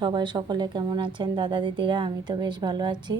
সবাই সকলে কেমন আছেন দাদা দিদিরা? আমি তো বেশ ভালো আছি।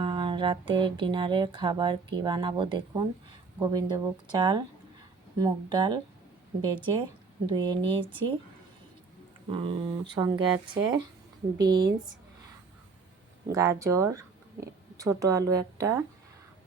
আর রাতের ডিনারের খাবার কি বানাবো দেখুন। গোবিন্দভোগ চাল, মুগ ডাল ভেজে ধুয়ে নিয়েছি, সঙ্গে আছে বিনস, গাজর, ছোট আলু একটা,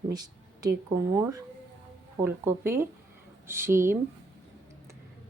মিষ্টি কুমড়, ফুলকপি, শিম,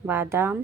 বাদাম,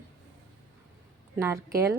নারকেল,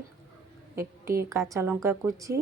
একটি কাঁচা লঙ্কা কুচি,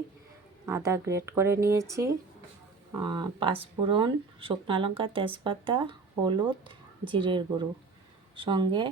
আদা গ্রেট করে নিয়েছি, পাঁচফোড়ন, শুকনো লঙ্কা, তেজপাতা, হলুদ, জিরের গুঁড়ো, সঙ্গে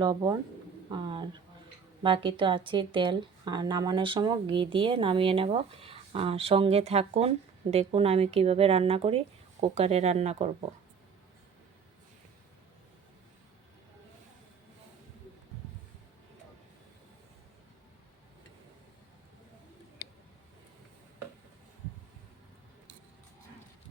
লবণ, আর বাকি তো আছে তেল। আর নামানোর সময় ঘি দিয়ে নামিয়ে নেব। আর সঙ্গে থাকুন, দেখুন আমি কিভাবে রান্না করি। কুকারে রান্না করব।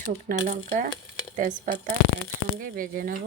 শুকনো লঙ্কা, তেজপাতা একসঙ্গে ভেজে নেব।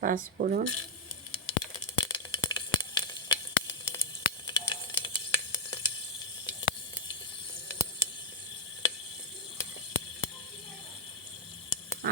পাঁচফোড়ন,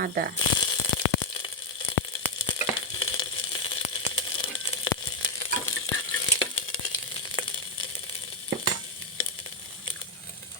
আদা,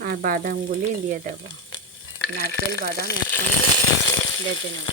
আর বাদামগুলি দিয়ে দেব। নারকেল বাদাম একসঙ্গে ভেজে নেব।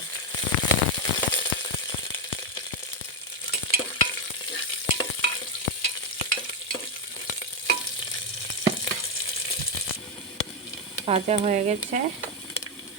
ভাজা হয়ে গেছে,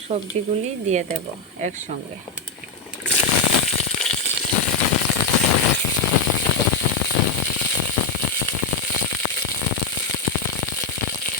সবজিগুলি দিয়ে দেব একসঙ্গে।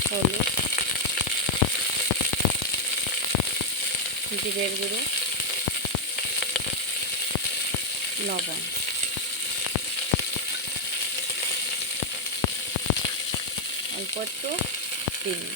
হলুদ, জিরের গুঁড়ো, লবণ, অল্প একটু চিনি।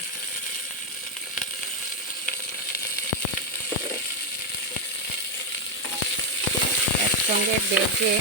একসঙ্গে ভেজে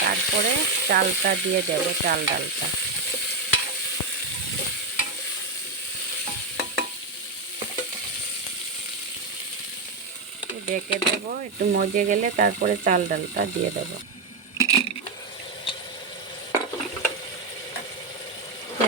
তারপরে চালটা দিয়ে দেব, চাল ডালটা। ঢেকে দেব, একটু মজে গেলে তারপরে চাল ডালটা দিয়ে দেব।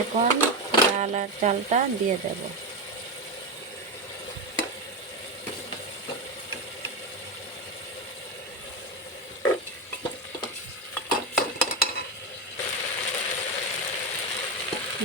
এখন ডাল আর চালটা দিয়ে দেব।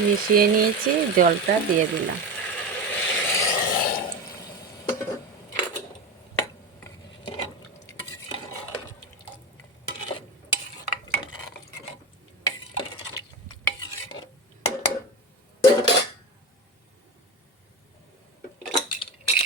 মিশিয়ে নিয়েছি, জলটা দিয়ে দিলাম।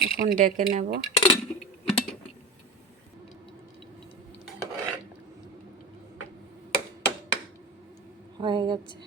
এখন ডেকে নেব। হয়ে গেছে।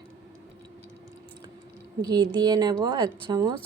ঘি দিয়ে নেব 1 চামচ।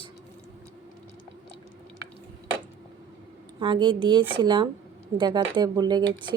আগে দিয়েছিলাম, দেখাতে ভুলে গেছি।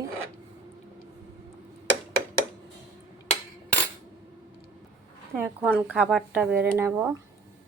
এখন খাবারটা বেড়ে নেব।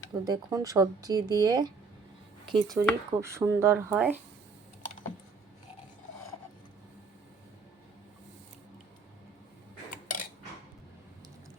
তো দেখুন, সবজি দিয়ে খিচুড়ি খুব সুন্দর হয়।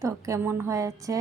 তো কেমন হয়েছে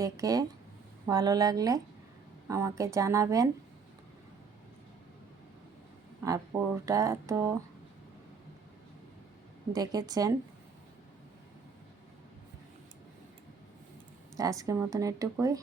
দেখে ভালো লাগলে আমাকে জানাবেন। আর পুরোটা তো দেখেছেন। আজকের মতন এটুকুই।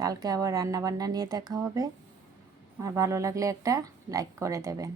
কালকে আবার রান্না বান্না নিয়ে দেখা হবে। আর ভালো লাগলে একটা লাইক করে দেবেন।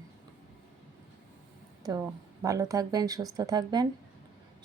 তো ভালো থাকবেন, সুস্থ থাকবেন।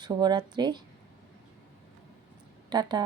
শুভরাত্রি, টাটা।